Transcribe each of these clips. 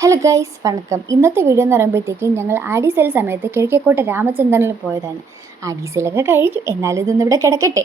Hello guys വണക്കം. ഇന്നത്തെ video എന്ന് പറയുമ്പോഴത്തേക്കും ഞങ്ങൾ ആഡീസെൽ സമയത്ത് കിഴക്കേക്കോട്ട രാമചന്ദ്രനിൽ പോയതാണ്. ആഡീസെലൊക്കെ കഴിഞ്ഞു, എന്നാലും ഇതൊന്നും ഇവിടെ കിടക്കട്ടെ.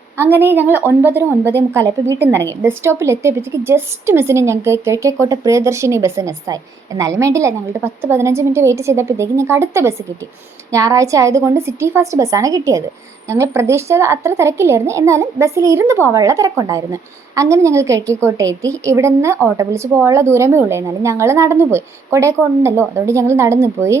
അങ്ങനെ ഞങ്ങൾ 9:45 ഇപ്പോൾ വീട്ടിൽ നിന്ന് ഇറങ്ങി. ബസ് സ്റ്റോപ്പിൽ എത്തിയപ്പോഴത്തേക്ക് ജസ്റ്റ് മിസ്സിന് ഞങ്ങൾക്ക് കിഴക്കേക്കോട്ട പ്രിയദർശിനി ബസ് മിസ്സായി. എന്നാലും വേണ്ടില്ല, ഞങ്ങളുടെ 10-15 മിനിറ്റ് വെയിറ്റ് ചെയ്തപ്പോഴത്തേക്കും ഞങ്ങൾക്ക് അടുത്ത ബസ് കിട്ടി. ഞായറാഴ്ച ആയതുകൊണ്ട് സിറ്റി ഫാസ്റ്റ് ബസ്സാണ് കിട്ടിയത്. ഞങ്ങൾ പ്രതീക്ഷിച്ചത് അത്ര തിരക്കില്ലായിരുന്നു, എന്നാലും ബസ്സിൽ ഇരുന്ന് പോകാനുള്ള തിരക്കുണ്ടായിരുന്നു. അങ്ങനെ ഞങ്ങൾ കിഴക്കേക്കോട്ട എത്തി. ഇവിടെ നിന്ന് ഓട്ടോ വിളിച്ച് പോകാനുള്ള ദൂരമേ ഉള്ളൂ, എന്നാലും ഞങ്ങൾ നടന്നു പോയി. കൊടയൊക്കെ ഉണ്ടല്ലോ, അതുകൊണ്ട് ഞങ്ങൾ നടന്നു പോയി.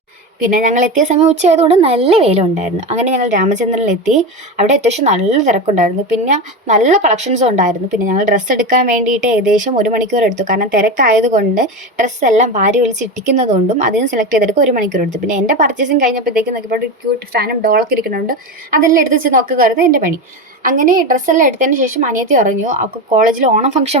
പിന്നെ ഞങ്ങൾ എത്തിയ സമയം ഉച്ചയായതുകൊണ്ട് നല്ല വെയിലുണ്ടായിരുന്നു. അങ്ങനെ ഞങ്ങൾ രാമചന്ദ്രനിലെത്തി. അവിടെ അത്യാവശ്യം നല്ല തിരക്കുണ്ടായിരുന്നു, പിന്നെ നല്ല കളക്ഷൻസും ഉണ്ടായിരുന്നു. പിന്നെ ഞങ്ങൾ ഡ്രസ്സ് എടുക്കാൻ വേണ്ടിയിട്ട് ഏകദേശം 1 മണിക്കൂർ എടുത്തു. കാരണം തിരക്കായതുകൊണ്ട് ഡ്രസ്സെല്ലാം വാരി വലിച്ച് ഇട്ടിക്കുന്നതുകൊണ്ടും അതിന് സെലക്ട് ചെയ്തെടുക്കുക 1 മണിക്കൂർ എടുത്തു. പിന്നെ എൻ്റെ പർച്ചേസിങ് കഴിഞ്ഞപ്പോഴത്തേക്കും നോക്കിയപ്പോൾ ഒരു ക്യൂട്ട് ഫാനും ഡോളൊക്കെ ഇരിക്കുന്നുണ്ട്. അതെല്ലാം എടുത്ത് വെച്ച് നോക്കുകയായിരുന്നു എൻ്റെ പണി. അങ്ങനെ ഡ്രസ്സെല്ലാം എടുത്തതിന് ശേഷം അനിയത്തി പറഞ്ഞു അവൾക്ക് കോളേജിൽ ഓണം ഫംഗ്ഷൻ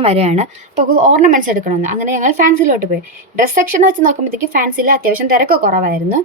വരികയാണ്, അപ്പോൾ അവൾക്ക് ഓർണമെൻറ്റ്സ് എടുക്കണമെന്ന്. അങ്ങനെ ഞങ്ങൾ ഫാൻസിലോട്ട് പോയി. ഡ്രസ്സ് സെക്ഷൻ വെച്ച് നോക്കുമ്പോഴത്തേക്ക് ഫാൻസിൽ അത്യാവശ്യം തിരക്ക് കുറവായിരുന്നു.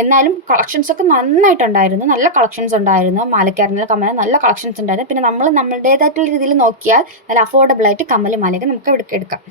എന്നാലും കളക്ഷൻസൊക്കെ നന്നായിട്ടുണ്ടായിരുന്നു. നല്ല കളക്ഷൻസ് ഉണ്ടായിരുന്നു. മാലയ്ക്കായിരുന്നാലും കമ്മൽ നല്ല കളക്ഷൻസ് ഉണ്ടായിരുന്നു. പിന്നെ നമ്മൾ നമ്മുടേതായിട്ടുള്ള രീതിയിൽ നോക്കിയാൽ നല്ല അഫോർഡബിളായിട്ട് കമ്മലും മാലയൊക്കെ നമുക്ക് എടുക്കാം.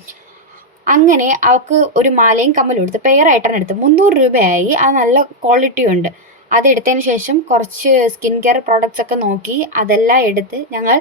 അങ്ങനെ അവൾക്ക് ഒരു മാലയും കമ്മലും എടുത്ത് പെയറായിട്ടാണ് എടുത്തത്. 300 രൂപയായി. അത് നല്ല ക്വാളിറ്റിയും ഉണ്ട്. അതെടുത്തതിന് ശേഷം കുറച്ച് സ്കിൻ കെയർ പ്രോഡക്റ്റ്സ് ഒക്കെ നോക്കി അതെല്ലാം എടുത്ത് ഞങ്ങൾ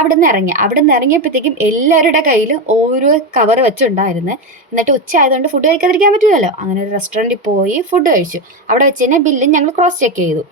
അവിടെ നിന്ന് ഇറങ്ങിയപ്പോഴത്തേക്കും എല്ലാവരുടെ കയ്യിലും ഓരോ കവർ വെച്ചുണ്ടായിരുന്നു. എന്നിട്ട് ഉച്ച ആയതുകൊണ്ട് ഫുഡ് കഴിക്കാതിരിക്കാൻ പറ്റില്ലല്ലോ. അങ്ങനെ ഒരു റെസ്റ്റോറൻറ്റിൽ പോയി ഫുഡ് കഴിച്ചു. അവിടെ വെച്ച് തന്നെ ബില്ലും ഞങ്ങൾ ക്രോസ് ചെക്ക് ചെയ്തു.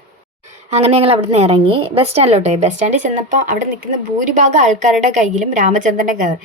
അങ്ങനെ ഞങ്ങൾ അവിടെ നിന്ന് ഇറങ്ങി ബസ് സ്റ്റാൻഡിലോട്ട് പോയി. ബസ് സ്റ്റാൻഡിൽ ചെന്നപ്പോൾ അവിടെ നിൽക്കുന്ന ഭൂരിഭാഗം ആൾക്കാരുടെ കയ്യിലും രാമചന്ദ്രൻ്റെ കവർ.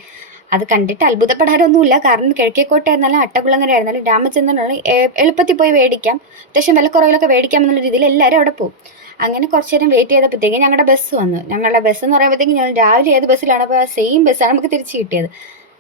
അത് കണ്ടിട്ട് അത്ഭുതപ്പെടാനൊന്നുമില്ല, കാരണം കിഴക്കേക്കോട്ട ആയിരുന്നാലും അട്ടക്കുളങ്ങര ആയിരുന്നാലും രാമചന്ദ്രനുള്ള എളുപ്പത്തിൽ പോയി മേടിക്കാം, അത്യാവശ്യം വിലക്കുറവിലൊക്കെ മേടിക്കാം എന്നുള്ള രീതിയിൽ എല്ലാവരും അവിടെ പോകും. അങ്ങനെ കുറച്ച് നേരം വെയിറ്റ് ചെയ്തപ്പോഴത്തേക്കും ഞങ്ങളുടെ ബസ് വന്നു. ഞങ്ങളുടെ ബസ് എന്ന് പറയുമ്പോഴത്തേക്കും ഞങ്ങൾ രാവിലെ ഏത് ബസ്സിലാണ്, അപ്പോൾ സെയിം ബസ്സാണ് നമുക്ക് തിരിച്ച് കിട്ടിയത്.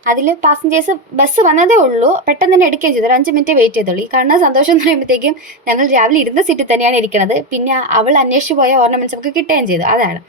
അതിൽ പാസഞ്ചേഴ്സ് ബസ് വന്നതേ ഉള്ളൂ, പെട്ടെന്ന് തന്നെ എടുക്കുകയും ചെയ്തു. ഒരു 5 മിനിറ്റ് വെയിറ്റ് ചെയ്തോളൂ. ഈ കാണുന്ന സന്തോഷം എന്ന് പറയുമ്പോഴത്തേക്കും ഞങ്ങൾ രാവിലെ ഇരുന്ന സീറ്റിൽ തന്നെയാണ് ഇരിക്കുന്നത്. പിന്നെ അവൾ അന്വേഷിച്ച് പോയ ഓർണമെൻറ്റ്സ് നമുക്ക് കിട്ടുകയും ചെയ്തു. അതാണ്.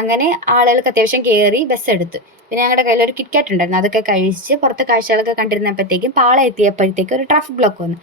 അങ്ങനെ ആളുകൾക്ക് അത്യാവശ്യം കയറി ബസ് എടുത്തു. പിന്നെ ഞങ്ങളുടെ കയ്യിൽ ഒരു കിറ്റ്കാറ്റ് ഉണ്ടായിരുന്നു, അതൊക്കെ കഴിച്ച് പുറത്തെ കാഴ്ചകളൊക്കെ കണ്ടിരുന്നപ്പോഴത്തേക്കും പാള എത്തിയപ്പോഴത്തേക്കും ഒരു ട്രാഫിക് ബ്ലോക്ക് വന്നു.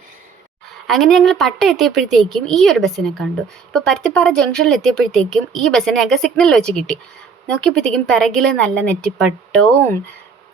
അങ്ങനെ ഞങ്ങൾ പട്ട എത്തിയപ്പോഴത്തേക്കും ഈ ഒരു ബസ്സിനെ കണ്ടു. ഇപ്പോൾ പരുത്തിപ്പാറ ജംഗ്ഷനിൽ എത്തിയപ്പോഴത്തേക്കും ഈ ബസ്സിനെ ഞങ്ങൾക്ക് സിഗ്നലിൽ വെച്ച് കിട്ടി. നോക്കിയപ്പോഴത്തേക്കും പിറകിൽ നല്ല നെറ്റിപ്പട്ടവും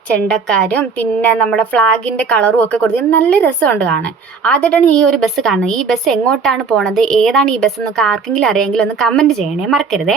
ചെണ്ടക്കാരും പിന്നെ നമ്മുടെ ഫ്ലാഗിൻ്റെ കളറും ഒക്കെ കൊടുത്ത് നല്ല രസമുണ്ട് കാണാൻ. ആദ്യമായിട്ടാണ് ഈ ഒരു ബസ് കാണുന്നത്. ഈ ബസ് എങ്ങോട്ടാണ് പോണത്, ഏതാണ് ഈ ബസ് എന്നൊക്കെ ആർക്കെങ്കിലും അറിയാമെങ്കിൽ ഒന്ന് കമൻറ്റ് ചെയ്യണേ, മറക്കരുതേ.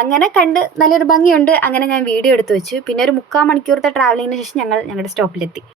അങ്ങനെ കണ്ട് നല്ലൊരു ഭംഗിയുണ്ട്. അങ്ങനെ ഞാൻ വീഡിയോ എടുത്ത് വെച്ചു. പിന്നെ ഒരു 3/4 മണിക്കൂറത്തെ ട്രാവലിങ്ങിന് ശേഷം ഞങ്ങൾ ഞങ്ങളുടെ സ്റ്റോപ്പിലെത്തി.